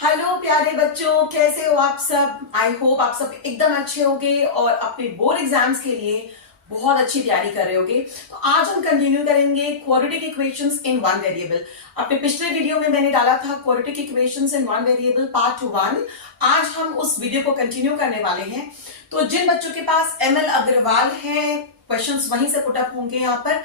Hello प्यारे बच्चों, कैसे हो आप सब। आई होप आप सब एकदम अच्छे होंगे और अपने बोर्ड एग्जाम्स के लिए बहुत अच्छी तैयारी कर रहे होगे। तो आज हम कंटिन्यू करेंगे quadratic equations in one variable. अपने पिछले वीडियो में मैंने डाला था quadratic equations in one variable part 1। आज हम उस वीडियो को कंटिन्यू करने वाले हैं। तो जिन बच्चों के पास ML अग्रवाल है, क्वेश्चंस वहीं से पुटअप होंगे यहाँ पर,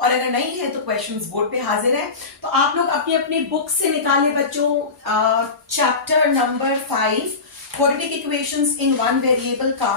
और अगर नहीं है तो क्वेश्चंस बोर्ड पे हाजिर है। तो आप लोग अपनी अपनी बुक से निकालिए बच्चों chapter number 5 quadratic equations in one variable का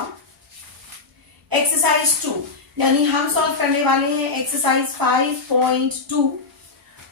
एक्सरसाइज 2, यानी हम सॉल्व करने वाले हैं एक्सरसाइज 5.2।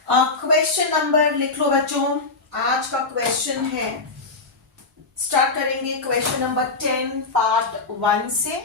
क्वेश्चन नंबर लिख लो बच्चों। आज का क्वेश्चन है, स्टार्ट करेंगे क्वेश्चन नंबर 10 पार्ट 1 से।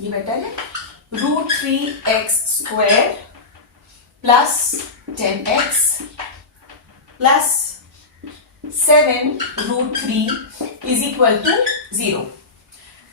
ये बेटा है √3x² plus 10x plus 7√3 is equal to 0।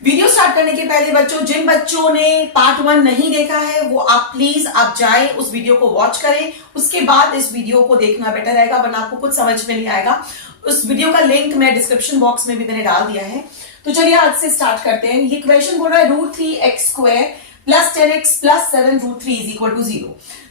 Video start करने के पहले बच्चों, जिन बच्चों ने पार्ट 1 नहीं देखा है वो आप प्लीज आप जाएं उस वीडियो को वॉच करें, उसके बाद इस वीडियो को देखना बेटर रहेगा, वरना आपको कुछ समझ में नहीं आएगा। उस वीडियो का लिंक मैं डिस्क्रिप्शन बॉक्स में भी मैंने डाल दिया है। तो चलिए आज से स्टार्ट करते हैं। ये क्वेश्चन बोल रहा है √3x² plus 10x plus 7√3 is equal to 0।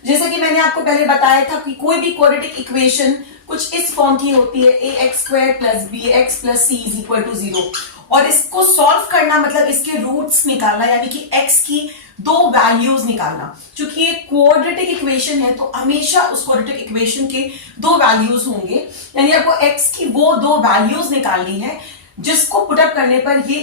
जैसे कि मैंने आपको पहले बताया था कि कोई भी क्वाड्रेटिक इक्वेशन कुछ इस फॉर्म की होती है, ax² plus bx plus c is equal to 0। और इसको सॉल्व करना मतलब इसके रूट्स निकालना, यानी कि x की दो वैल्यूज निकालना। क्योंकि ये क्वाड्रेटिक इक्वेशन है तो हमेशा उस क्वाड्रेटिक इक्वेशन के दो वैल्यूज होंगे, यानी आपको x की वो दो वैल्यूज निकालनी है जिसको पुटअप करने पर ये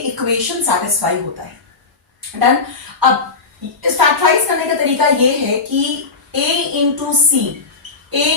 इक्वेशन सैटिस्फाई होता है। डन। अब फैक्टराइज करने का तरीका ये है कि a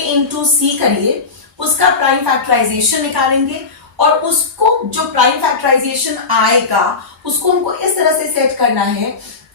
इंटू सी करिए, उसका प्राइम फैक्टराइजेशन निकालेंगे और उसको जो प्राइम फैक्टराइजेशन आएगा उसको हमको इस तरह से सेट करना है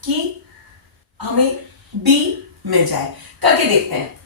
कि हमें b मिल जाए। करके देखते हैं।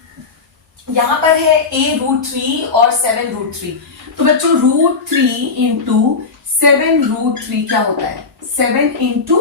यहां पर है a√3 और 7√3। तो बच्चों √3 इंटू 7√3 क्या होता है? 7 इंटू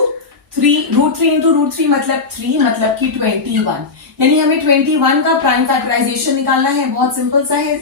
3, √3 इंटू √3 मतलब 3, मतलब कि 21। यानी हमें 21 का प्राइम फैक्टराइजेशन निकालना है। बहुत सिंपल सा है,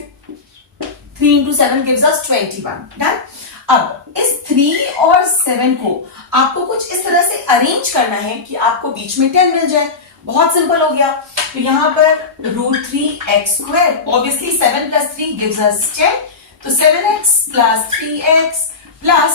3 इंटू 7 गिव्स अस 21। डन। अब इस 3 और 7 को आपको कुछ इस तरह से अरेंज करना है कि आपको बीच में 10 मिल जाए। बहुत सिंपल हो गया। तो यहां पर √3x², obviously 7 plus 3 gives us 10, तो 7x plus 3x plus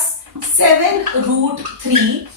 7√3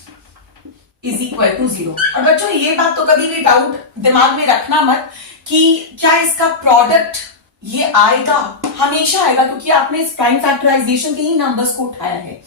is equal to 0। और बच्चों ये बात तो कभी भी डाउट दिमाग में रखना मत कि क्या इसका प्रोडक्ट ये आएगा। हमेशा आएगा, क्योंकि आपने इस प्राइम फैक्टराइजेशन के ही नंबर्स को उठाया है।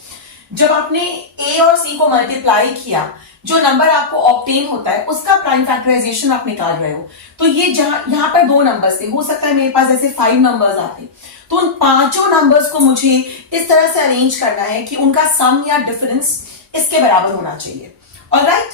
जब आपने a और c को मल्टीप्लाई किया, जो नंबर आपको ऑब्टेन होता है उसका प्राइम फैक्टराइजेशन आप निकाल रहे हो। तो ये जहां यहां पर दो नंबर्स थे, हो सकता है मेरे पास ऐसे 5 नंबर्स आते, तो उन पांचों नंबर्स को मुझे इस तरह से अरेंज करना है कि उनका सम या डिफरेंस इसके बराबर होना चाहिए। ऑलराइट।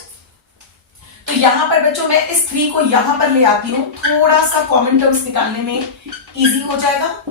तो यहां पर बच्चों मैं इस 3 को यहां पर ले आती हूं, थोड़ा सा कॉमन टर्म्स निकालने में इजी हो जाएगा।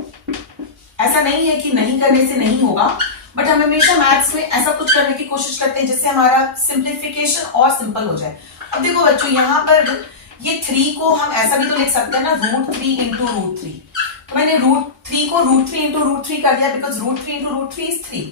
ऐसा नहीं है कि नहीं करने से नहीं होगा, बट हम हमेशा मैथ्स में ऐसा कुछ करने की कोशिश करते हैं जिससे हमारा सिंप्लीफिकेशन और सिंपल हो जाए। अब देखो बच्चों, यहां पर ये 3 को हम ऐसा भी तो लिख सकते हैं ना, √3 इंटू √3। तो मैंने √3 को √3 इंटू √3 कर दिया, बिकॉज √3 इंटू √3 इज 3।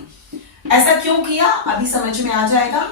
ऐसा क्यों किया अभी समझ में आ जाएगा।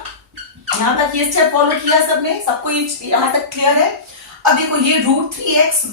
यहां तक ये स्टेप फॉलो किया सबने, सबको यहां तक क्लियर है। अब देखो ये √3x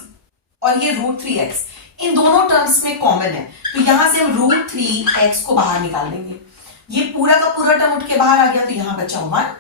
और ये √3x इन दोनों टर्म्स में कॉमन है, तो यहां से हम √3x को बाहर निकाल लेंगे। ये पूरा का पूरा टर्म उठ के बाहर आ गया, तो यहां बचा 1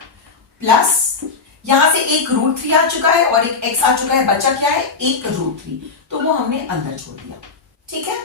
प्लस यहां से एक √3 आ चुका है और एक x आ चुका है, बचा क्या है? एक √3, तो वो हमने अंदर छोड़ दिया। ठीक है।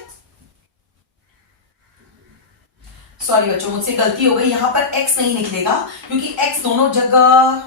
सॉरी बच्चों, मुझसे गलती हो गई, यहां पर x नहीं निकलेगा क्योंकि x दोनों जगह,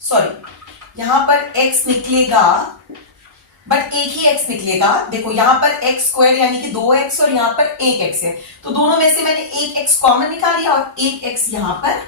सॉरी यहां पर x निकलेगा बट एक ही x निकलेगा। देखो यहां पर x² यानी कि 2x और यहां पर 1x है, तो दोनों में से मैंने 1x कॉमन निकाल लिया और 1x यहां पर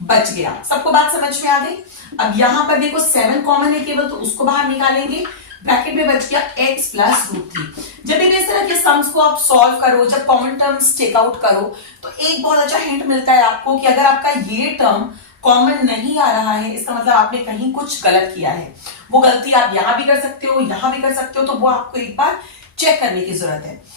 बच गया। सबको बात समझ में आ गई। अब यहां पर देखो 7 कॉमन है केवल, तो उसको बाहर निकालेंगे। ब्रैकेट में बच गया x प्लस √3। जब भी इस तरह के सम्स को आप सॉल्व करो, जब कॉमन टर्म्स टेक आउट करो, तो एक बहुत अच्छा हिंट मिलता है आपको कि अगर आपका ये टर्म कॉमन नहीं आ रहा है, इसका मतलब आपने कहीं कुछ गलत किया है। वो गलती आप यहां भी कर सकते हो, यहां भी कर सकते हो, तो वो आपको एक बार चेक करने की जरूरत है।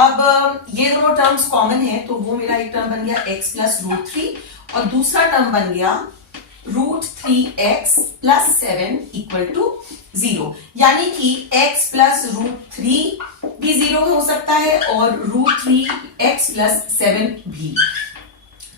अब ये दोनों टर्म्स कॉमन है, तो वो मेरा एक टर्म बन गया x प्लस रूट थ्री और दूसरा टर्म बन गया root three x plus 7 equal to 0, यानी कि x प्लस रूट थ्री भी 0 हो सकता है और रूट थ्री एक्स प्लस 7 भी।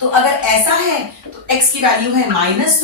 तो अगर ऐसा है तो x की वैल्यू है माइनस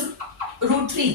रूट थ्री,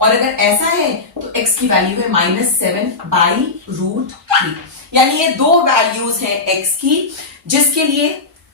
और अगर ऐसा है तो x की वैल्यू है -7 बाई रूट थ्री। यानी ये दो वैल्यूज हैं x की, जिसके लिए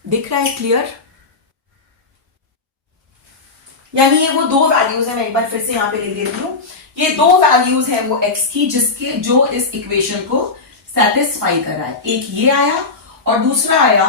दिख रहा है क्लियर, यानी ये वो दो वैल्यूज है, मैं एक बार फिर से यहां पे लिख देती हूं, ये दो वैल्यूज है वो x की जिसके जो इस इक्वेशन को सेटिस्फाई कर रहा है। एक ये आया और दूसरा आया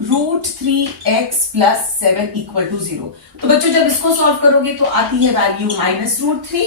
root three x plus 7 equal to 0। तो बच्चों जब इसको सॉल्व करोगे तो आती है वैल्यू माइनस रूट थ्री,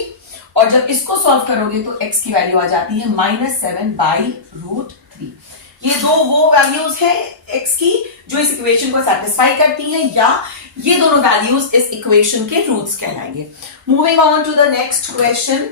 और जब इसको सॉल्व करोगे तो x की वैल्यू आ जाती है -7 बाई रूट थ्री। ये दो वो वैल्यूज है x की जो इस इक्वेशन को सेटिस्फाई करती हैं, या ये दोनों वैल्यूज इस इक्वेशन के रूट्स कहलाएंगे। Moving on to the next question.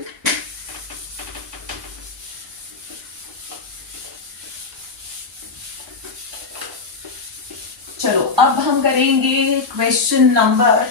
चलो अब हम करेंगे क्वेश्चन नंबर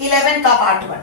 11 का पार्ट 1।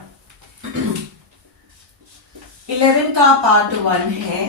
11 का पार्ट 1 है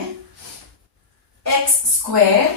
x square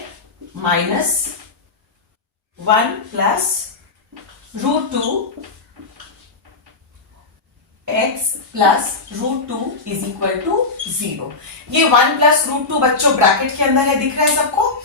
minus 1 plus root two x plus root two is equal to 0। ये 1 प्लस रूट टू बच्चों ब्रैकेट के अंदर है, दिख रहा है सबको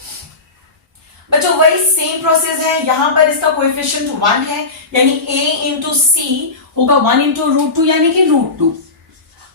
बच्चों? वही सेम प्रोसेस है, यहां पर इसका कोएफिशिएंट 1 है, यानी a इंटू सी होगा 1 इंटू रूट टू, यानी कि रूट टू।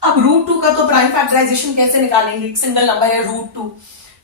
अब रूट टू का तो प्राइम फैक्टराइजेशन कैसे निकालेंगे, एक सिंगल नंबर है रूट टू,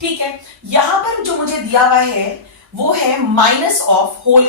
ठीक है। यहां पर जो मुझे दिया हुआ है वो है minus of whole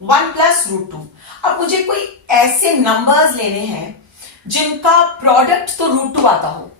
1 plus root two. अब मुझे कोई ऐसे नंबर्स लेने हैं जिनका प्रोडक्ट तो रूट टू आता हो,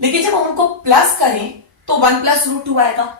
लेकिन जब हम उनको प्लस करें तो 1 प्लस रूट टू आएगा।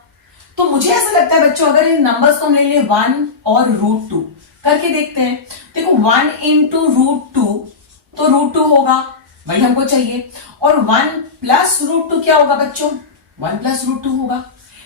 तो मुझे ऐसा लगता है बच्चों अगर इन नंबर्स को हम ले लें 1 और रूट टू करके देखते हैं। देखो 1 इंटू रूट टू तो रूट टू होगा, वही हमको चाहिए, और 1 प्लस रूट टू क्या होगा बच्चों? 1 प्लस रूट टू होगा।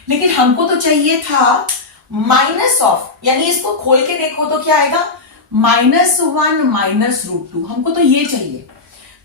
लेकिन हमको तो चाहिए था माइनस ऑफ, यानी इसको खोल के देखो तो क्या आएगा? -1 माइनस रूट टू, हमको तो ये चाहिए।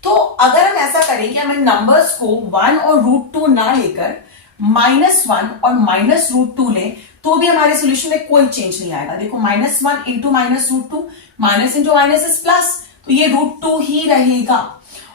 तो अगर हम ऐसा करें कि हम इन नंबर्स को 1 और रूट टू ना लेकर -1 और माइनस रूट टू लें तो भी हमारे सोल्यूशन में कोई चेंज नहीं आएगा। देखो -1 into minus root two, minus into minus is plus, तो ये रूट टू ही रहेगा,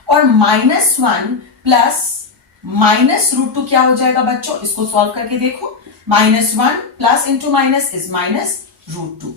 और -1 प्लस माइनस रूट टू क्या हो जाएगा बच्चों? इसको सॉल्व करके देखो, -1 plus into minus is minus root two,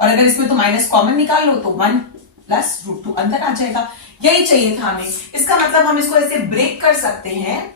और अगर इसमें तो माइनस कॉमन निकाल लो तो 1 प्लस रूट टू अंदर आ जाएगा। यही चाहिए था हमें। इसका मतलब हम इसको ऐसे ब्रेक कर सकते हैं,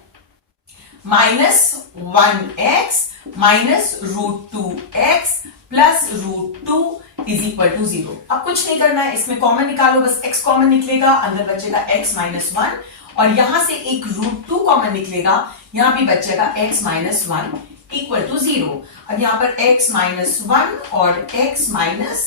-1x minus root two x plus root two is equal to 0। अब कुछ नहीं करना है, इसमें कॉमन निकालो, बस x कॉमन निकलेगा, अंदर बचेगा x माइनस 1, और यहां से एक रूट टू कॉमन निकलेगा, यहां भी बचेगा x माइनस 1 इक्वल टू 0। अब यहां पर x माइनस 1 और x minus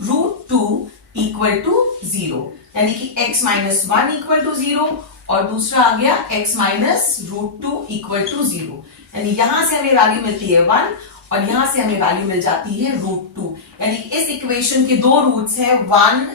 root two equal to 0, यानी कि x माइनस 1 इक्वल टू 0 और दूसरा आ गया x minus root two equal to 0, यानी यहां से हमें वैल्यू मिलती है 1 और यहां से हमें वैल्यू मिल जाती है रूट टू। यानी इस इक्वेशन के दो रूट्स हैं 1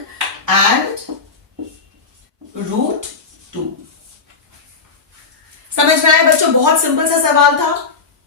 एंड रूट टू। समझ में आया बच्चों? बहुत सिंपल सा सवाल था,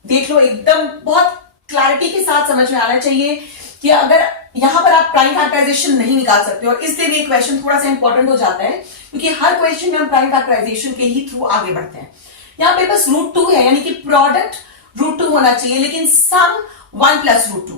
देख लो, एकदम बहुत क्लैरिटी के साथ समझ में आना चाहिए कि अगर यहां पर आप प्राइम फैक्टराइजेशन नहीं निकाल सकते, और इसलिए भी क्वेश्चन थोड़ा सा इंपॉर्टेंट हो जाता है क्योंकि हर क्वेश्चन में हम प्राइम फैक्टराइजेशन के ही थ्रू आगे बढ़ते हैं। यहां पे बस रूट टू है, यानी कि प्रोडक्ट रूट टू होना चाहिए, लेकिन सम 1 प्लस रूट टू।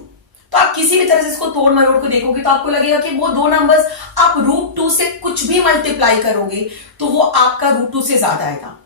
तो आप किसी भी तरह से इसको तोड़ मरोड़ को देखोगे तो आपको लगेगा कि वो दो नंबर्स आप रूट टू से कुछ भी मल्टीप्लाई करोगे तो वो आपका रूट टू से ज्यादा आएगा।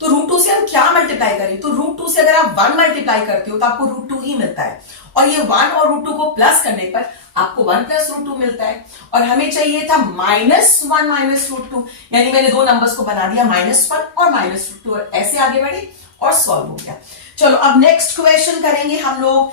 तो रूट टू से हम क्या मल्टीप्लाई करें? तो रूट टू से अगर आप 1 मल्टीप्लाई करते हो तो आपको रूट टू ही मिलता है, और ये 1 और रूट टू को प्लस करने पर आपको 1 प्लस रूट टू मिलता है, और हमें चाहिए था -1 माइनस रूट टू, यानी मैंने दो नंबर्स को बना दिया -1 और माइनस रूट टू, और ऐसे आगे बढ़े और सॉल्व हो गया। चलो अब नेक्स्ट क्वेश्चन करेंगे हम लोग,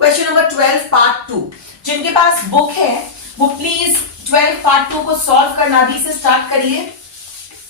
क्वेश्चन नंबर 12 पार्ट 2। जिनके पास बुक है वो प्लीज 12 पार्ट 2 को सॉल्व करना अभी से स्टार्ट करिए,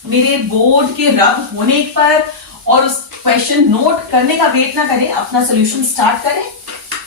मेरे बोर्ड के रब होने पर, और उस क्वेश्चन नोट करने का वेट ना करें, अपना सोल्यूशन स्टार्ट करें।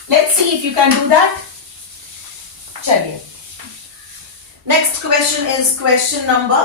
Let's see if you can do that. चलिए, next question is question number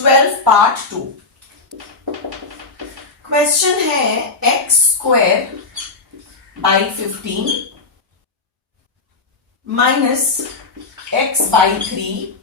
12 part 2. Question है x square by 15 minus X by 3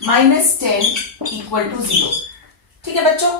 minus 10 equal to 0. ठीक है बच्चों.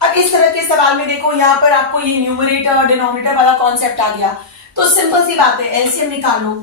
अब इस तरह के सवाल में देखो, यहां पर आपको ये न्यूमरेटर और डिनोमिनेटर वाला कॉन्सेप्ट आ गया. तो सिंपल सी बात है, एलसीएम निकाल लो.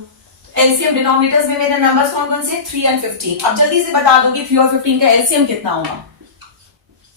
एलसीएम डिनोमिनेटर्स में मेरे नंबर्स कौन कौन से, 3 और 15. अब जल्दी से बता दो कि 3 और 15 का एलसीएम कितना होगा.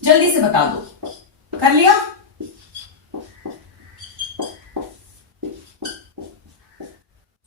जल्दी से बता दो. कर लिया.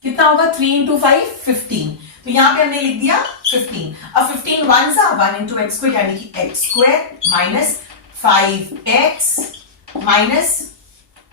कितना होगा, 3 इंटू 5 15. तो यहां पे हमने लिख दिया 15. अब 15 वन सा 1 इंटू एक्स स्क्वायर यानी कि x square minus 5x minus,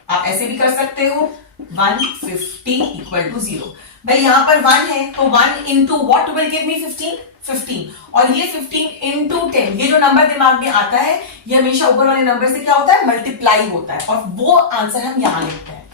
आप ऐसे भी कर सकते हो, 150 इक्वल टू 0. भाई यहां पर 1 है तो 1 into what will give me 15. और ये 15 इंटू 10, ये जो नंबर दिमाग में आता है ये हमेशा ऊपर वाले नंबर से क्या होता है, मल्टीप्लाई होता है. और वो आंसर हम यहां लिखते हैं.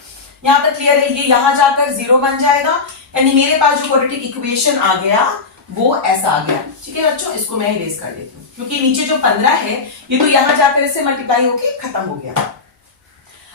यहां तक क्लियर है. ये यहां जाकर 0 बन जाएगा, यानी मेरे पास जो क्वाड्रेटिक इक्वेशन आ गया वो ऐसा आ गया. ठीक है बच्चों, इसको मैं इरेज कर देती हूँ क्योंकि नीचे जो 15 है ये तो यहां जाकर इससे मल्टीप्लाई होके खत्म हो गया.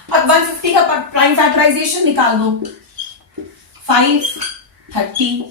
अब 150 का प्राइम फैक्टराइजेशन निकाल दो. 5 30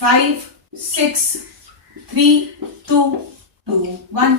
5 6 3 2 2 1.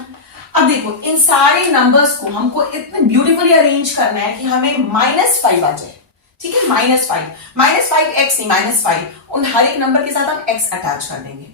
अब देखो इन सारे नंबर्स को हमको इतने ब्यूटीफुली अरेंज करना है कि हमें -5 आ जाए. ठीक है, -5 एक्स नहीं, -5. उन हर एक नंबर के साथ हम एक्स अटैच कर देंगे.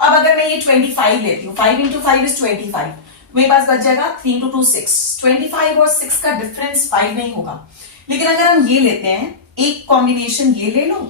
अब अगर मैं ये 25 लेती हूँ, 5 इंटू 5 इज 25. मेरे पास बच जाएगा 3 इंटू 2 6. 25 और 6 का डिफरेंस 5 नहीं होगा. लेकिन अगर हम ये लेते हैं, एक कॉम्बिनेशन ये ले लो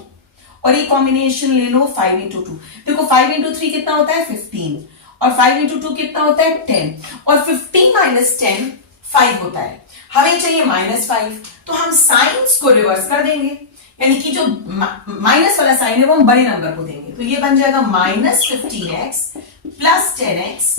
और एक कॉम्बिनेशन ले लो 5 इंटू 2. देखो 5 इंटू 3 कितना होता है, 15. और 5 इंटू 2 कितना होता है, 10. और 15 माइनस 10 5 होता है. हमें चाहिए -5. तो हम साइंस को रिवर्स कर देंगे, यानी कि जो माइनस वाला साइन है वो हम बड़े नंबर को देंगे. तो ये बन जाएगा -15x plus 10x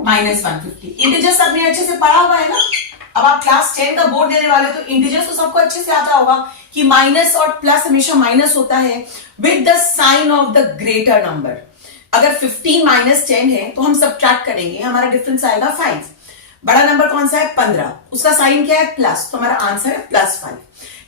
minus 150. Integers आपने अच्छे से पढ़ा हुआ है ना. अब आप क्लास 10 का बोर्ड देने वाले हो तो इंटीजर्स तो सबको अच्छे से आता होगा कि माइनस और प्लस हमेशा माइनस होता है with the sign of the greater number. अगर 15 माइनस 10 है तो हम सब्ट्रैक्ट करेंगे, हमारा डिफरेंस आएगा 5. बड़ा नंबर कौन सा है, 15. उसका साइन क्या है, प्लस. तो हमारा आंसर है +5.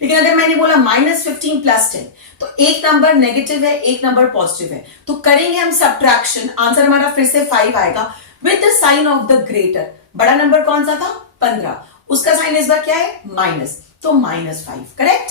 लेकिन अगर मैंने बोला -15 प्लस 10, तो एक नंबर नेगेटिव है, एक नंबर पॉजिटिव है. तो करेंगे हम सब्ट्रैक्शन, आंसर हमारा फिर से 5 आएगा with the sign of the greater. बड़ा नंबर कौन सा था, 15. उसका साइन इस बार क्या है, माइनस. तो -5. करेक्ट.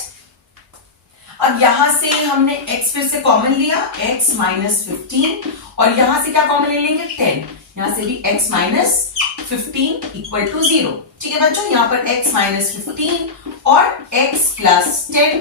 अब यहां से हमने x फिर से कॉमन लिया, x -15. और यहां से क्या कॉमन ले लेंगे, 10. यहां से भी x -15 इक्वल टू 0. ठीक है बच्चों, यहां पर x -15 और x प्लस 10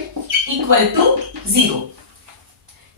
इक्वल टू 0.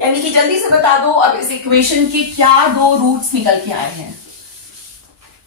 यानी कि जल्दी से बता दो अब इस इक्वेशन के क्या दो रूट्स निकल के आए हैं.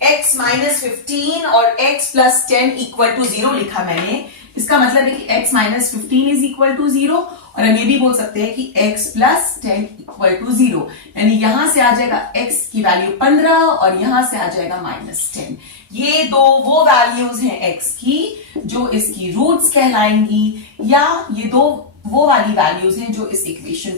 x -15 और x प्लस 10 इक्वल टू 0 लिखा मैंने. इसका मतलब है कि x -15 इज इक्वल टू 0. और हम ये भी बोल सकते हैं कि x प्लस 10 इक्वल टू 0. यानी यहां से आ जाएगा x की वैल्यू 15 और यहां से आ जाएगा -10. ये दो वो वैल्यूज हैं x की जो इसकी रूट्स कहलाएंगी, या ये दो वो वाली वैल्यूज हैं जो इस इक्वेशन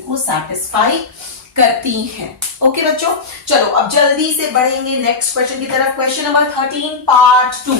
को सैटिस्फाई करती हैं. ओके बच्चों, चलो अब जल्दी से बढ़ेंगे नेक्स्ट क्वेश्चन की तरफ. Question number 13 part 2.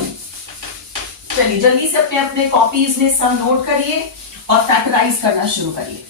चलिए जल्दी से अपने अपने कॉपीज में सब नोट करिए और फैक्टराइज करना शुरू करिए.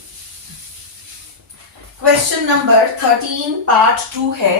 क्वेश्चन नंबर 13 पार्ट 2 है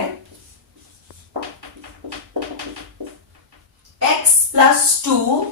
x plus 2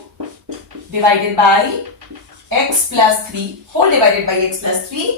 divided by x plus 3 whole divided by x plus 3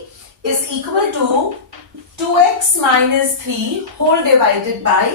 is equal to 2x minus 3 whole divided by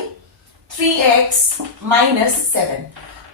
3x minus 7.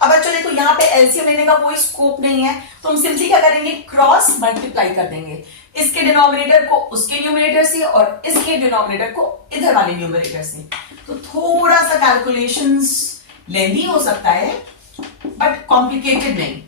अब बच्चों देखो यहां पे एलसीएम लेने का कोई स्कोप नहीं है, तो हम सिंपली क्या करेंगे, क्रॉस मल्टीप्लाई कर देंगे. इसके डिनोमिनेटर को उसके न्यूमरेटर से और इसके डिनोमिनेटर को इधर वाले न्यूमरेटर से. तो थोड़ा सा कैलकुलेशंस लेंदी हो सकता है बट कॉम्प्लिकेटेड नहीं.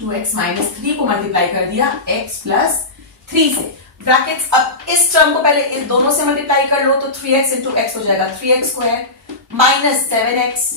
2x माइनस 3 को मल्टीप्लाई कर दिया x प्लस 3 से. ब्रैकेट्स, अब इस टर्म को पहले इस दोनों से मल्टीप्लाई कर लो तो 3x इंटू x हो जाएगा 3x स्क्वायर माइनस 7x.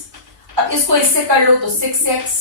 अब इसको इससे कर लो तो 6x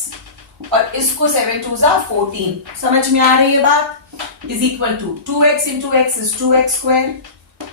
और इसको 7 2 14, समझ में आ रही है बात? Is equal to 2x into x is 2x square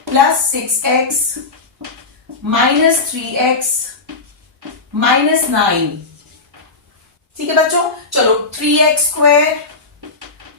plus 6x minus 3x minus 9। ठीक है बच्चों, चलो 3x square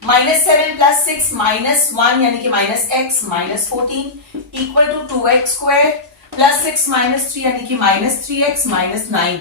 minus 7 plus 6 minus 1 यानी कि minus x minus 14 equal to 2x square plus 6 minus 3 यानी कि माइनस 3x माइनस 9।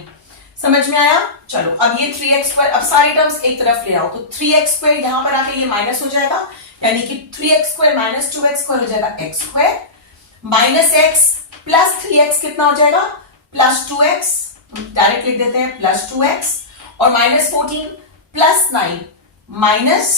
समझ में आया? चलो अब ये 3x स्क्वायर, अब सारी टर्म्स एक तरफ ले आओ तो 3x स्क्वायर यहां पर आके ये माइनस हो जाएगा यानी कि 3x square minus 2x square हो जाएगा x square minus x plus 3x कितना हो जाएगा प्लस 2x, डायरेक्ट लिख देते हैं प्लस 2x और माइनस 14 प्लस 9 माइनस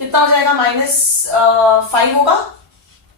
कितना हो जाएगा माइनस 5 होगा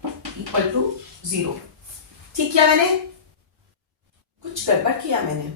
इक्वल टू 0। ठीक किया मैंने? कुछ गड़बड़ किया मैंने?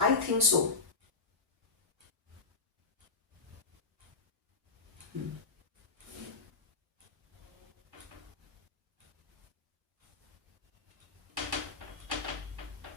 I think so.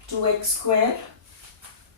Two x square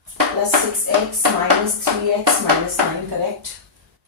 plus 6x minus 3x minus 9, correct.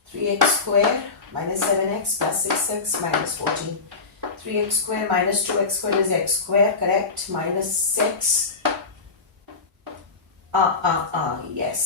3x square minus 7x plus 6x minus 14, 3x square minus 2x square is x square, correct, minus 6 yes।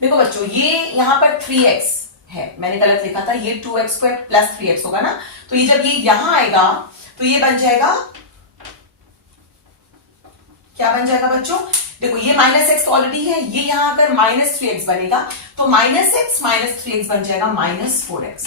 देखो बच्चों ये यहां पर 3x है, मैंने गलत लिखा था, ये 2x square प्लस 3x होगा ना, तो ये जब ये यहां आएगा तो ये बन जाएगा, क्या बन जाएगा बच्चों? देखो ये माइनस एक्स ऑलरेडी है, ये यहां आकर माइनस 3x बनेगा तो माइनस एक्स माइनस 3x बन जाएगा माइनस 4x।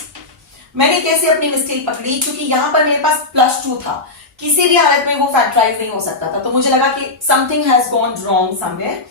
मैंने कैसे अपनी मिस्टेक पकड़ी? क्योंकि यहां पर मेरे पास प्लस 2 था, किसी भी हालत में वो फैक्टराइज नहीं हो सकता था, तो मुझे लगा कि something has gone wrong somewhere.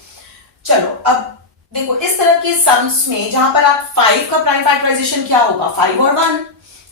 चलो अब देखो इस तरह के सम्स में जहां पर आप 5 का प्राइम फैक्टराइजेशन क्या होगा 5 और 1,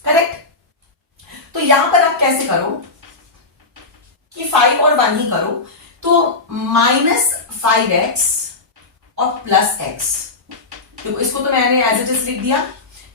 करेक्ट। तो यहां पर आप कैसे करो कि 5 और 1 ही करो, तो माइनस 5x और प्लस x, देखो इसको तो मैंने एज इट इज लिख दिया,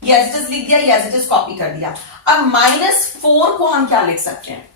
ये एज इट इज लिख दिया, ये एज इट इज कॉपी कर दिया। अब माइनस 4 को हम क्या लिख सकते हैं?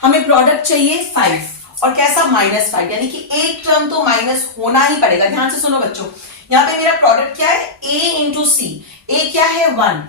हमें प्रोडक्ट चाहिए 5 और कैसा माइनस 5, यानी कि एक टर्म तो माइनस होना ही पड़ेगा। ध्यान से सुनो बच्चों, यहां पे मेरा प्रोडक्ट क्या है a इंटू सी, ए क्या है 1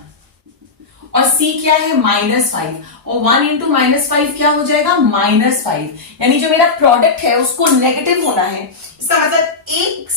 और c क्या है माइनस 5 और 1 इंटू माइनस 5 क्या हो जाएगा माइनस 5, यानी जो मेरा प्रोडक्ट है उसको नेगेटिव होना है। इसका मतलब एक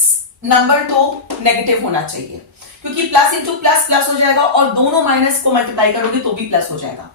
नंबर तो नेगेटिव होना चाहिए, क्योंकि प्लस इंटू प्लस प्लस हो जाएगा और दोनों माइनस को मल्टीप्लाई करोगे तो भी प्लस हो जाएगा।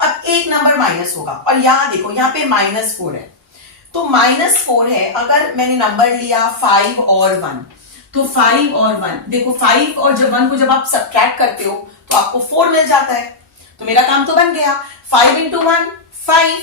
अब एक नंबर माइनस होगा और यहां देखो यहां पे माइनस 4 है, तो माइनस 4 है, अगर मैंने नंबर लिया 5 और 1 तो 5 और 1 देखो 5 और जब 1 को जब आप सब्ट्रैक्ट करते हो तो आपको 4 मिल जाता है, तो मेरा काम तो बन गया। 5 इंटू 1 5,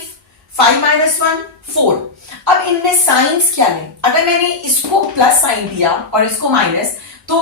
5 माइनस 1 4। अब इनमें साइंस क्या है? अगर मैंने इसको प्लस साइन दिया और इसको माइनस तो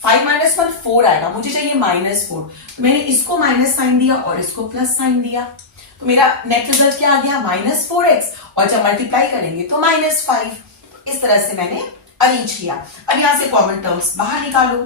5 माइनस 1 4 आएगा, मुझे चाहिए माइनस 4, तो मैंने इसको माइनस साइन दिया और इसको प्लस साइन दिया, तो मेरा नेट रिजल्ट क्या आ गया माइनस 4x और जब मल्टीप्लाई करेंगे तो माइनस 5। इस तरह से मैंने अरेंज किया। अब यहां से कॉमन टर्म्स बाहर निकालो।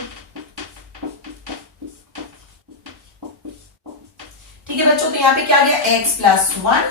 ठीक है बच्चों, तो यहां पे क्या आ गया x प्लस 1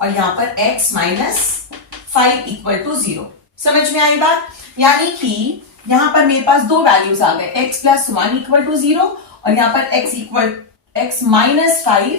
और यहां पर x माइनस 5 इक्वल टू 0। समझ में आई बात? यानी कि यहां पर मेरे पास दो वैल्यूज आ गए, x प्लस 1 इक्वल टू 0 और यहां पर x माइनस 5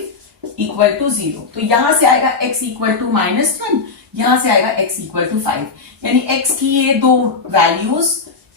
इक्वल टू 0। तो यहां से आएगा x इक्वल टू माइनस 1, यहां से आएगा x इक्वल टू 5, यानी x की ये दो वैल्यूज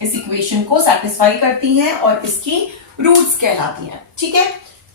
इस इक्वेशन को सेटिस्फाई करती हैं और इसकी रूट्स कहलाती हैं। ठीक है,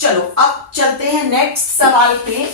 चलो अब चलते हैं नेक्स्ट सवाल पे।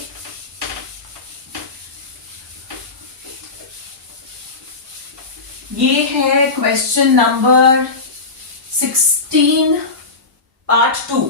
ये है क्वेश्चन नंबर 16 पार्ट 2।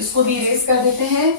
इसको भी इरेज कर देते हैं।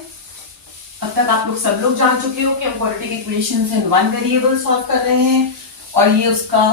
अब तक आप लोग सब लोग जान चुके हो कि हम क्वाड्रेटिक इक्वेशंस इन 1 वेरिएबल सॉल्व कर रहे हैं और ये उसका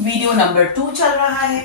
वीडियो नंबर 2 चल रहा है।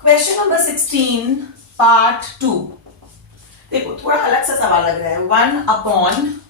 Question number 16 part 2। देखो थोड़ा अलग सा सवाल लग रहा है। 1 upon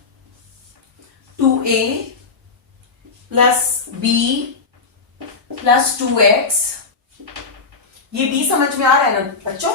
2a plus b plus 2x, ये b समझ में आ रहा है ना बच्चों?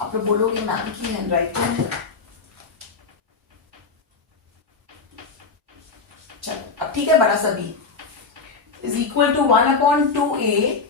आप लोग बोलोगे मैम की हैंडराइटिंग। चलो अब ठीक है, बड़ा सा b is equal to 1/2a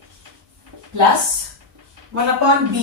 plus 1/b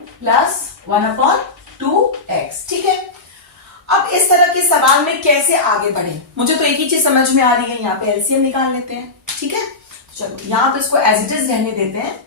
plus 1/2x। ठीक है, अब इस तरह के सवाल में कैसे आगे बढ़े, मुझे तो एक ही चीज समझ में आ रही है, यहाँ पे एलसीएम निकाल लेते हैं। ठीक है, चलो यहां तो इसको एज इट इज रहने देते हैं,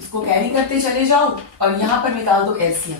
इसको कैरी करते चले जाओ और यहां पर निकाल दो एलसीएम।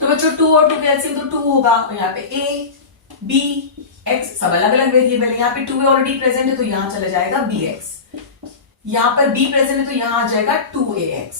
तो बच्चों 2 और 2 का एलसीएम तो 2 होगा, और यहाँ पे a b x सब अलग अलग वेरिएबल है। यहाँ पे 2 ऑलरेडी प्रेजेंट है तो यहां चला जाएगा bx, यहां पर b प्रेजेंट है तो यहां आ जाएगा 2ax,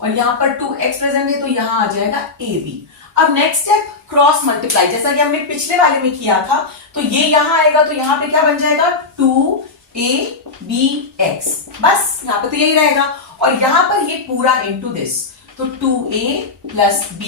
और यहां पर 2x प्रेजेंट है तो यहां आ जाएगा ab। अब नेक्स्ट स्टेप क्रॉस मल्टीप्लाई, जैसा कि हमने पिछले वाले में किया था, तो ये यहां आएगा तो यहां पे क्या बन जाएगा 2abx, बस यहां पे तो यही रहेगा। और यहां पर ये पूरा इनटू दिस, तो 2a plus b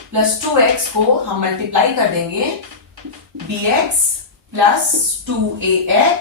plus 2x को हम मल्टीप्लाई कर देंगे bx plus 2ax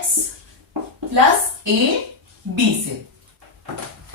plus ab से।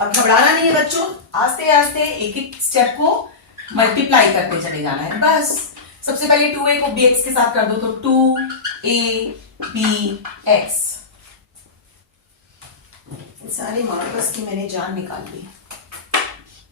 अब घबराना नहीं है बच्चों, आस्ते आस्ते एक एक स्टेप को मल्टीप्लाई करते चले जाना है। बस सबसे पहले 2a को bx के साथ कर दो, तो 2abx, सारे मार्कर्स की मैंने जान निकाल ली,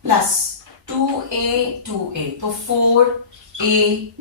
प्लस 2a तो 4a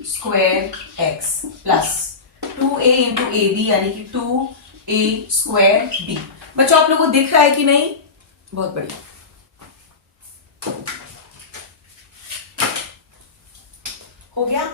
square x plus 2a into ab यानी कि 2a स्क्वायर b। बच्चों आप लोगों को दिख रहा है कि नहीं? बहुत बढ़िया, हो गया।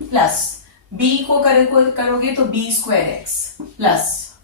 प्लस b को करोगे तो b square x plus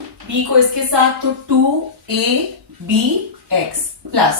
b को इसके साथ तो 2abx प्लस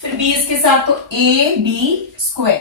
फिर b इसके साथ तो ab स्क्वायर।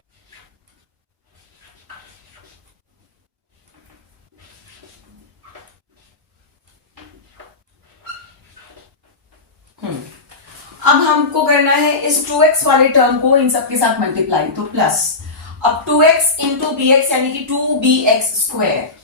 अब हमको करना है इस 2x वाले टर्म को इन सबके साथ मल्टीप्लाई, तो प्लस अब 2x इंटू bx यानी कि 2bx square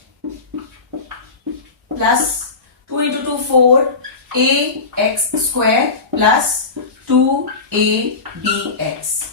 plus 2 into 2 4ax square plus 2abx।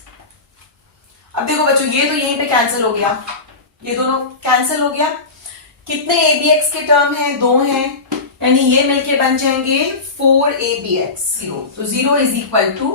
अब देखो बच्चों ये तो यहीं पे कैंसिल हो गया, ये दोनों कैंसिल हो गया। कितने abx के टर्म हैं? 2 हैं, यानी ये मिलके बन जाएंगे 4abx 0। तो 0 इज इक्वल टू,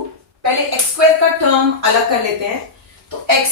पहले x स्क्वायर का टर्म अलग कर लेते हैं, तो x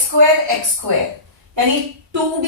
स्क्वायर यानी 2b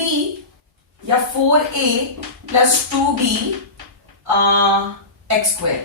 या 4a plus 2b x square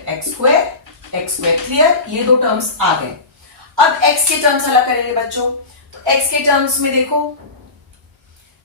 clear, ये दो टर्म्स आ गए। अब x के टर्म्स अलग करेंगे बच्चों, तो x के टर्म्स में देखो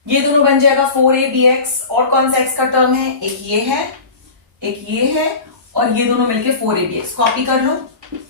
ये दोनों बन जाएगा 4abx, और कौन सा x का टर्म है? एक ये है और ये दोनों मिलके 4abx, कॉपी कर लो,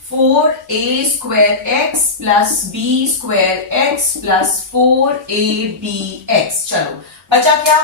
4a square x plus b square x plus 4abx। चलो बचा क्या?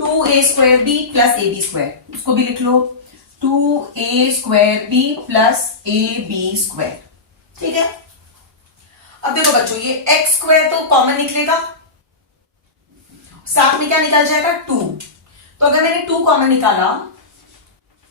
2a square b plus ab square, उसको भी लिख लो, 2a square b plus ab square. ठीक है, अब देखो बच्चों ये x स्क्वायर तो कॉमन निकलेगा, साथ में क्या निकल जाएगा 2, तो अगर मैंने 2 कॉमन निकाला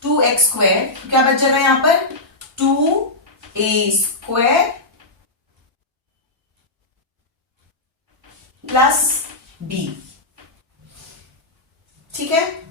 2x स्क्वायर, तो क्या बच जाएगा यहां पर 2a स्क्वायर प्लस b। ठीक है,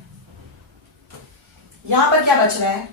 यहां पर क्या बच रहा है?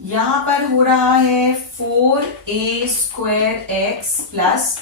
यहां पर हो रहा है 4a square x plus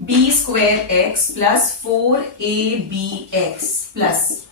b square x plus 4abx plus,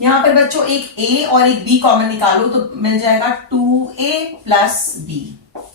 यहां पर बच्चों एक a और एक b कॉमन निकालो तो मिल जाएगा 2a प्लस b।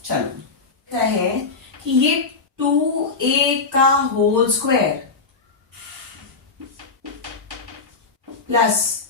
चलो क्या है कि ये 2a का होल स्क्वायर प्लस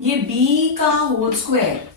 ये b का होल स्क्वायर,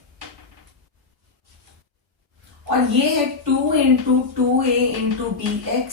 और ये है 2 इंटू 2a इंटू bx।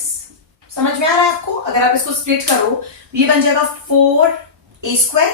समझ में आ रहा है आपको? अगर आप इसको स्प्लिट करो ये बन जाएगा 4a स्क्वायर,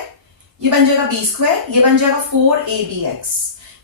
ये बन जाएगा b स्क्वायर, ये बन जाएगा 4abx,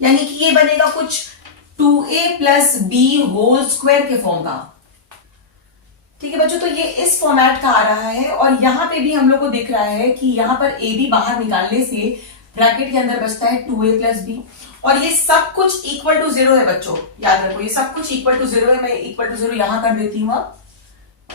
यानी कि ये बनेगा कुछ 2a plus b whole square के फॉर्म का। ठीक है बच्चों, तो ये इस फॉर्मेट का आ रहा है, और यहां पे भी हम लोग को दिख रहा है कि यहां पर ab बाहर निकालने से ब्रैकेट के अंदर बचता है 2a प्लस b, और ये सब कुछ इक्वल टू 0 है बच्चों, याद रखो ये सब कुछ इक्वल टू 0 है। मैं इक्वल टू 0 यहां कर देती हूं, अब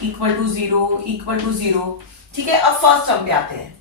इक्वल टू 0 इक्वल टू 0। ठीक है, अब फर्स्ट टर्म पे आते हैं।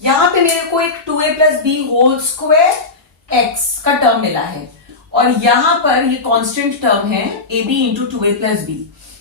यहां पे मेरे को एक 2a plus B whole square x का टर्म मिला है और यहां पर ये कांस्टेंट टर्म है A B into 2a plus B.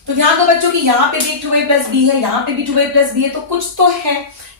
तो ध्यान दो बच्चों कि यहां पे भी एक 2a प्लस बी है, यहां पे भी 2a प्लस बी है, तो कुछ तो है।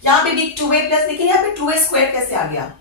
यहां पे भी एक 2a प्लस, लेकिन यहाँ पे 2a स्क्वायर कैसे आ गया?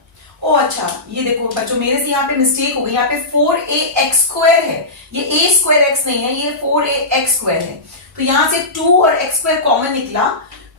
ओ अच्छा, ये देखो बच्चों मेरे से यहाँ पे मिस्टेक हो गई, यहाँ पे 4a x स्क्वायर है, ये a स्क्वायर x नहीं है, ये 4a x स्क्वायर है। तो यहां से 2 और x स्क्वायर कॉमन निकला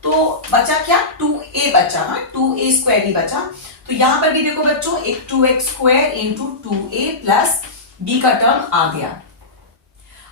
तो बचा क्या? 2a बचा, हाँ 2a स्क्वायर ही बचा। तो यहां पर भी देखो बच्चों एक 2x square into 2a plus b का टर्म आ गया।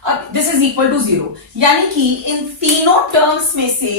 अब दिस इज इक्वल टू 0, यानी कि इन तीनों टर्म्स में से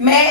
मैं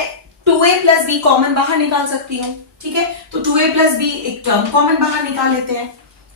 2a प्लस बी कॉमन बाहर निकाल सकती हूं। ठीक है, तो 2a प्लस बी एक टर्म कॉमन बाहर निकाल लेते हैं।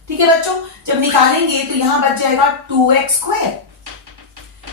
ठीक है बच्चों, जब निकालेंगे तो यहां बच जाएगा 2x स्क्वायर,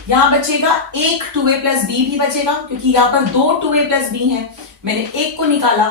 यहां बचेगा एक 2a प्लस बी भी बचेगा क्योंकि यहां पर दो 2a प्लस बी है, मैंने एक को निकाला,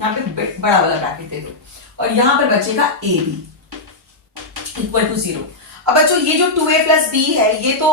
यहां पे बड़ा वाला ब्रैकेट दे दो, और यहां पर बचेगा ए बी इक्वल टू 0। अब बच्चों ये जो 2a प्लस बी है ये तो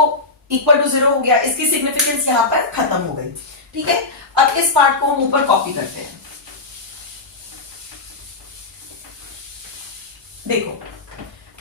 इक्वल टू 0 हो गया, इसकी सिग्निफिकेंस यहां पर खत्म हो गई। ठीक है, अब इस पार्ट को हम ऊपर कॉपी करते हैं। देखो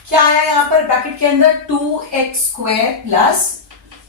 क्या आया यहां पर ब्रैकेट के अंदर, 2x square plus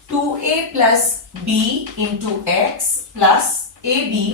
2a plus B into x plus A B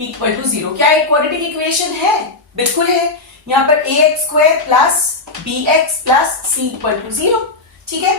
equal to 0। क्या एक क्वाड्रेटिक इक्वेशन है? बिल्कुल है। यहां पर ax square plus bx plus c equal to 0। ठीक है,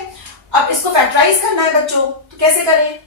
अब इसको फैक्टराइज करना है बच्चों, तो कैसे करें?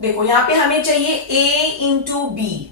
देखो यहां पे हमें चाहिए a इंटू बी,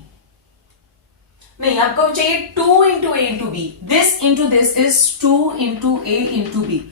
नहीं आपको चाहिए 2 into A into B, this into this is 2 into A into B.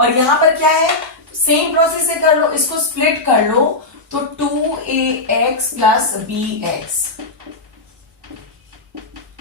और यहां पर क्या है, सेम प्रोसेस से कर लो, इसको स्प्लिट कर लो तो 2ax प्लस bx।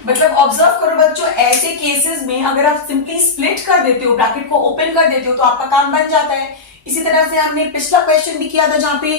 मतलब ऑब्जर्व करो बच्चों, ऐसे केसेस में अगर आप सिंपली स्प्लिट कर देते हो, ब्रैकेट को ओपन कर देते हो तो आपका काम बन जाता है। इसी तरह से हमने पिछला क्वेश्चन भी किया था जहां पे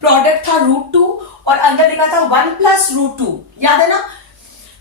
प्रोडक्ट था √2 और अंदर लिखा था 1 प्लस √2, याद है ना?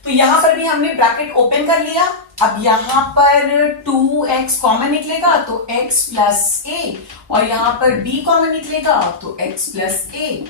तो यहां पर भी हमने ब्रैकेट ओपन कर लिया। अब यहां पर 2x कॉमन निकलेगा तो x प्लस ए, और यहां पर b कॉमन निकलेगा तो x plus A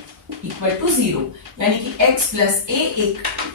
equal to 0, यानी कि x प्लस ए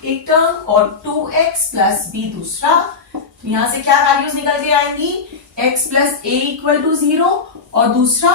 एक टर्म और 2x प्लस b दूसरा। तो यहां से क्या वैल्यूज निकल के आएंगी, x plus A equal to 0 और दूसरा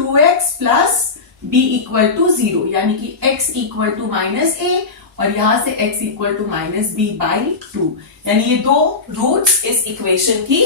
2x plus b equal to 0, यानी कि x equal to minus A और यहां से x equal to minus B by 2, यानी ये दो रूट्स इस इक्वेशन की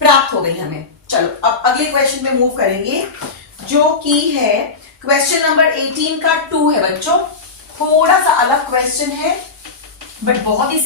प्राप्त हो गई हमें। चलो अब अगले क्वेश्चन पे मूव करेंगे जो कि है क्वेश्चन नंबर 18 का 2 है बच्चों। थोड़ा सा अलग क्वेश्चन है बट बहुत ही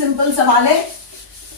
सिंपल सवाल है।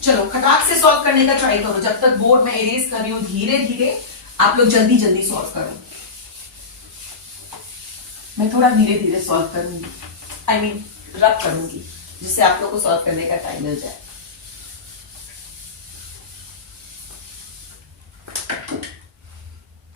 चलो खटाक से सॉल्व करने का ट्राई करो, जब तक बोर्ड में इरेज कर रही हूं धीरे धीरे आप लोग जल्दी सॉल्व करो। मैं थोड़ा धीरे धीरे सॉल्व करूंगी, रब करूंगी, जिससे आप लोग को सॉल्व करने का टाइम मिल जाए।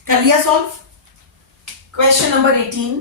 कर लिया सॉल्व? क्वेश्चन नंबर 18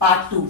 पार्ट 2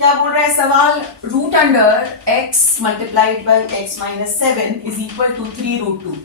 क्या बोल रहा है सवाल, root under x multiplied by x minus 7 is equal to 3√2।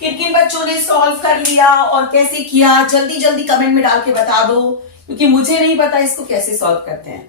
किन बच्चों ने सॉल्व कर लिया और कैसे किया, जल्दी कमेंट में डाल के बता दो, क्योंकि मुझे नहीं पता इसको कैसे सॉल्व करते हैं।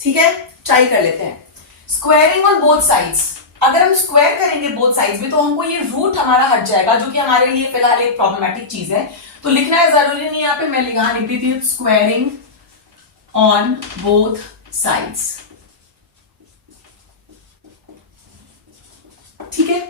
ठीक है, ट्राई कर लेते हैं। स्क्वायरिंग ऑन बोथ साइड्स, अगर हम स्क्वायर करेंगे बोथ साइड्स में तो हमको ये रूट हमारा हट जाएगा, जो कि हमारे लिए फिलहाल एक प्रॉब्लमेटिक चीज है। तो लिखना है जरूरी नहीं, यहां पे मैं लिख देती हूं स्क्वायरिंग ऑन बोथ साइड्स। ठीक है,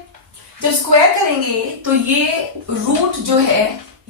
जब स्क्वायर करेंगे तो ये रूट जो है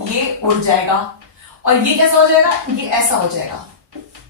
ये उड़ जाएगा और ये कैसा हो जाएगा, ये ऐसा हो जाएगा।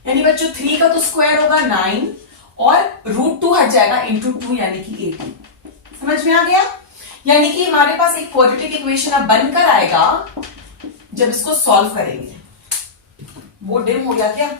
यानी बच्चों 3 का तो स्क्वायर होगा 9 और √2 हट जाएगा इंटू 2 यानी कि 18। समझ में आ गया? यानी कि हमारे पास एक क्वाड्रेटिक इक्वेशन अब बनकर आएगा जब इसको सॉल्व करेंगे। वो डिम हो गया क्या?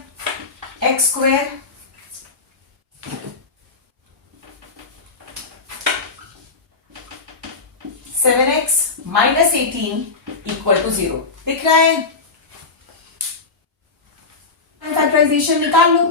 x square seven x minus 18 equal to 0 दिख रहा है। फैक्टराइजेशन निकाल लो,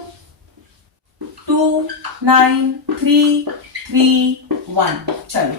2 9 3 3 1। चलो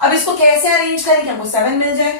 अब इसको कैसे अरेंज करें कि हमको 7 मिल जाए।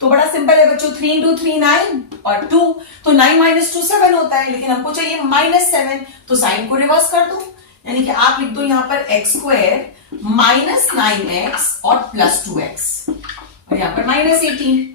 तो बड़ा सिंपल है बच्चों, 3 इंटू 3 9 और 2, तो 9 माइनस 2 7 होता है, लेकिन हमको चाहिए -7, तो साइन को रिवर्स कर दो, यानी कि आप लिख दो यहां पर x² माइनस 9x और प्लस 2x, और यहां पर -18।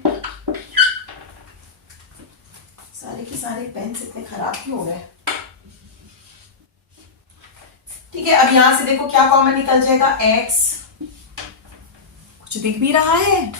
सारे के सारे पेन्स इतने खराब क्यों हो गए? ठीक है, अब यहां से देखो क्या कॉमन निकल जाएगा, x, कुछ दिख भी रहा है,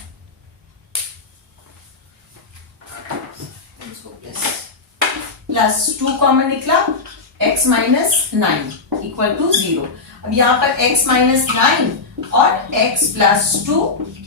प्लस 2 कॉमन निकला, x माइनस 9 इक्वल टू 0। अब यहां पर x माइनस 9 और x प्लस 2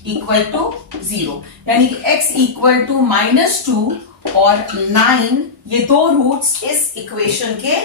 इक्वल टू 0, यानी कि x इक्वल टू -2 और 9, ये दो रूट्स इस इक्वेशन के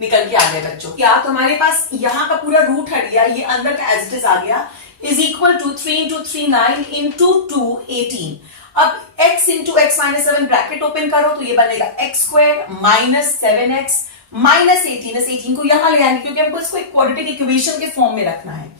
निकल के आ गए बच्चों। या तो हमारे पास यहां का पूरा रूट हट गया, ये अंदर का एज इट इज आ गया, is equal to 3 into 3 9 into 2 18। अब x into x minus 7 bracket open करो तो ये बनेगा x² माइनस 7x माइनस 18। इस 18 को यहां ले आएंगे क्योंकि हमको इसको एक क्वाड्रेटिक इक्वेशन के फॉर्म में रखना है।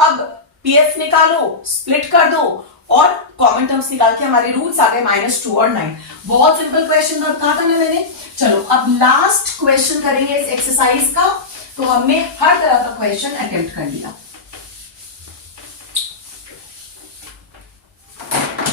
अब pf निकालो, स्प्लिट कर दो और कॉमन टर्म्स निकाल के हमारे रूट्स आ गए -2 और 9। बहुत सिंपल क्वेश्चन रखा था ना मैंने। चलो अब लास्ट क्वेश्चन करेंगे इस एक्सरसाइज का। तो हमने हर तरह का क्वेश्चन अटेम्प्ट कर लिया।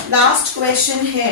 लास्ट क्वेश्चन है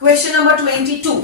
क्वेश्चन नंबर 22।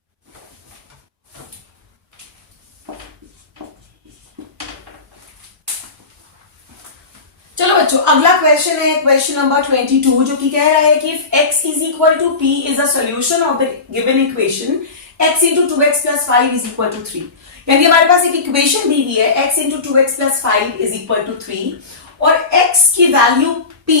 चलो बच्चों अगला क्वेश्चन है क्वेश्चन नंबर 22, जो कि कह रहा है कि if x is equal to p is a solution of the given equation x into 2x plus 5 is equal to 3। यानी हमारे पास एक इक्वेशन दी हुई है x into 2x plus 5 is equal to 3 और x की वैल्यू p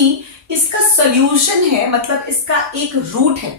इसका solution है, मतलब इसका एक रूट है।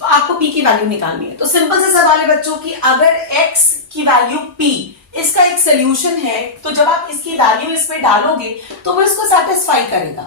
तो आपको p की वैल्यू निकालनी है। तो सिंपल से सवाल है बच्चों कि अगर x की वैल्यू p इसका एक सोल्यूशन है, तो जब आप इसकी वैल्यू इसमें डालोगे तो वो इसको सेटिस्फाई करेगा।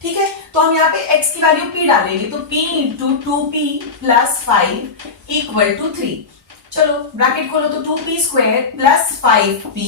ठीक है, तो हम यहाँ पे x की वैल्यू p डालेंगे, तो p into 2p plus 5 equal to 3। चलो ब्रैकेट खोलो, तो 2p स्क्वायर प्लस 5p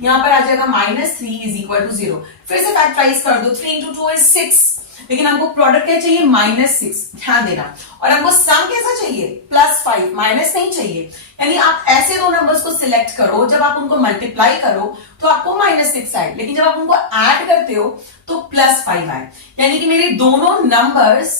यहां पर आ जाएगा -3 इज इक्वल टू 0। फिर से फैक्टराइज कर दो, 3 इंटू 2 इज 6, लेकिन हमको प्रोडक्ट क्या चाहिए, -6। ध्यान देना, और हमको सम कैसा चाहिए, +5, माइनस नहीं चाहिए। यानी आप ऐसे दो नंबर्स को सिलेक्ट करो, जब आप उनको मल्टीप्लाई करो तो आपको -6 आए, लेकिन जब आप उनको ऐड करते हो तो +5 आए। यानी कि मेरे दोनों नंबर्स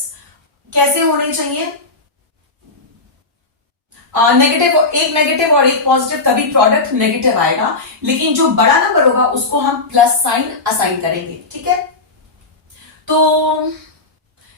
कैसे होने चाहिए, नेगेटिव, एक नेगेटिव और एक पॉजिटिव, तभी प्रोडक्ट नेगेटिव आएगा। लेकिन जो बड़ा नंबर होगा उसको हम प्लस साइन असाइन करेंगे। ठीक है, तो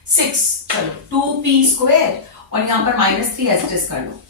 6, चलो 2p स्क्वायर और यहां पर -3 एज इट इज कर लो।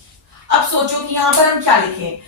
अब सोचो कि यहां पर हम क्या लिखें,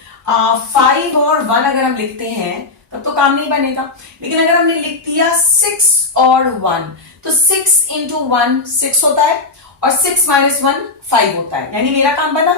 5 और 1 अगर हम लिखते हैं तब तो काम नहीं बनेगा, लेकिन अगर हमने लिख दिया 6 और 1, तो 6 इंटू 1 6 होता है और 6 माइनस 1 5 होता है, यानी मेरा काम बना।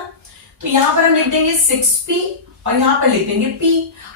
तो यहां पर हम लिख देंगे 6p और यहां पर लिख देंगे p।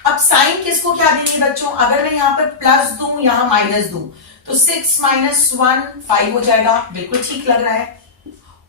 अब साइन किसको क्या देंगे बच्चों, अगर मैं यहां पर प्लस दूं यहां माइनस दूं तो 6 माइनस 1 5 हो जाएगा, बिल्कुल ठीक लग रहा है।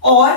और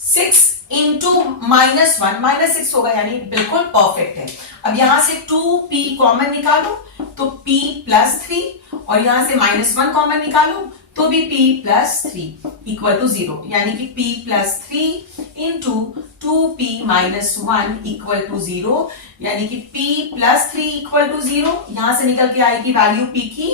6 इंटू -1 -6 होगा, यानी बिल्कुल परफेक्ट है। अब यहां से 2p कॉमन निकालो तो p प्लस 3 और यहां से -1 कॉमन निकालो तो भी p प्लस 3 इक्वल टू 0, यानी कि p plus 3 into 2p minus 1 equal to 0, यानी कि p प्लस 3 इक्वल टू 0। यहां से निकल के आएगी वैल्यू p की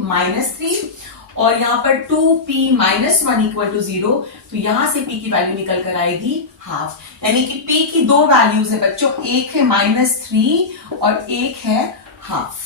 -3 और यहां पर 2p माइनस 1 इक्वल टू 0, तो यहां से p की वैल्यू निकल कर आएगी हाफ। यानी कि p की दो वैल्यूज है बच्चों, एक है -3 और एक है हाफ।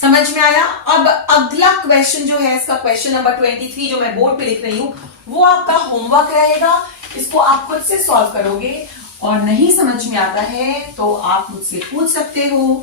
समझ में आया। अब अगला क्वेश्चन जो है इसका क्वेश्चन नंबर 23 जो मैं बोर्ड पे लिख रही हूं, वो आपका होमवर्क रहेगा। इसको आप खुद से सॉल्व करोगे और नहीं समझ में आता है तो आप मुझसे पूछ सकते हो।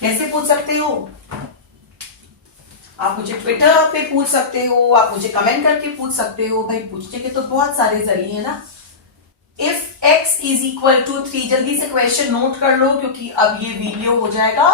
कैसे पूछ सकते हो, आप मुझे ट्विटर पे पूछ सकते हो, आप मुझे कमेंट करके पूछ सकते हो। भाई पूछने के तो बहुत सारे जरिए हैं ना। If x is equal to 3, जल्दी से क्वेश्चन नोट कर लो क्योंकि अब ये वीडियो हो जाएगा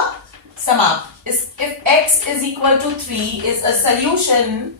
समाप्त। If x is equal to 3 is a solution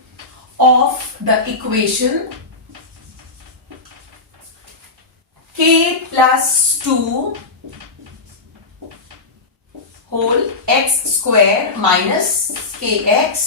of the equation k plus 2 whole x square minus kx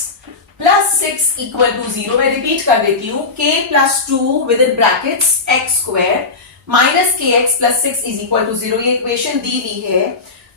plus 6 equal to 0। मैं रिपीट कर देती हूं, k plus 2 within brackets x square minus kx plus 6 is equal to 0। ये equation दी हुई है।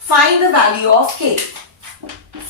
Find the value of k,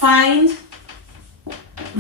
find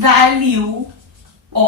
value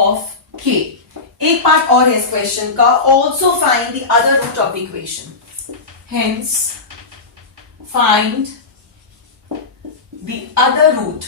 of k। एक part और है इस क्वेश्चन का, also find the other root of equation, hence find the other root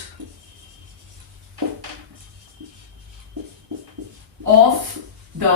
of the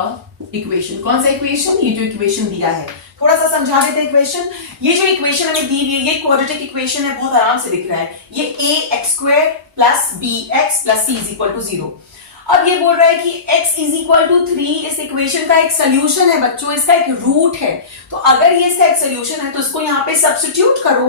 equation. कौन सा इक्वेशन? ये जो इक्वेशन दिया है, थोड़ा सा समझा देते हैं इक्वेशन। ये जो इक्वेशन हमें दी हुई है ये क्वाड्रेटिक इक्वेशन है, बहुत आराम से दिख रहा है। ये a x square plus b x plus c is equal to 0। अब ये बोल रहा है कि x इज इक्वल टू 3 इस इक्वेशन का एक सोल्यूशन है बच्चों, इसका एक रूट है। तो अगर ये इसका एक सोल्यूशन है तो इसको यहां पे सब्स्टिट्यूट करो।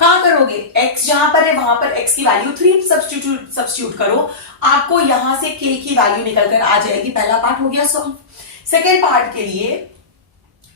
कहां करोगे? x जहां पर है वहां पर x की वैल्यू 3 सब्स्टिट्यूट करो, आपको यहां से k की वैल्यू निकल कर आ जाएगी। पहला पार्ट हो गया सॉल्व। सेकेंड पार्ट के लिए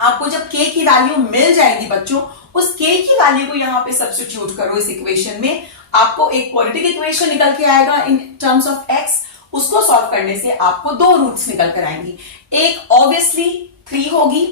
आपको जब k की वैल्यू मिल जाएगी बच्चों, उस k की वैल्यू को यहां पे सब्स्टिट्यूट करो इस इक्वेशन में, आपको एक क्वाड्रेटिक इक्वेशन निकल के आएगा इन टर्म्स ऑफ x। उसको सॉल्व करने से आपको दो रूट्स निकल कर आएंगी। एक ऑब्वियसली 3 होगी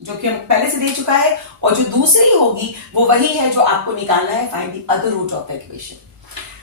जो कि हम पहले से दे चुका है, और जो दूसरी होगी वो वही है जो आपको निकालना है, find the other root of the equation.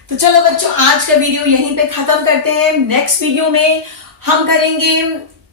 तो चलो बच्चों, आज का वीडियो यहीं पे खत्म करते हैं। नेक्स्ट वीडियो में हम करेंगे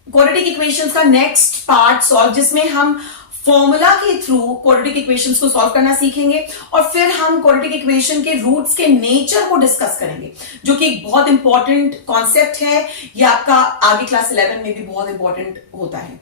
क्वाड्रेटिक इक्वेशंस का नेक्स्ट पार्ट सॉल्व, जिसमें हम फॉर्मूला के थ्रू क्वाड्रेटिक इक्वेशंस को सॉल्व करना सीखेंगे, और फिर हम क्वाड्रेटिक इक्वेशन के रूट्स के नेचर को डिस्कस करेंगे, जो कि एक बहुत इंपॉर्टेंट कॉन्सेप्ट है। ये आपका आगे क्लास 11 में भी बहुत इंपॉर्टेंट होता है।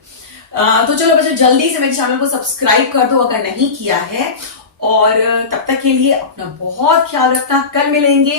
तो चलो बच्चों, जल्दी से मेरे चैनल को सब्सक्राइब कर दो अगर नहीं किया है, और तब तक के लिए अपना बहुत ख्याल रखना। कल मिलेंगे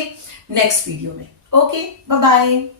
नेक्स्ट वीडियो में। Okay, bye bye.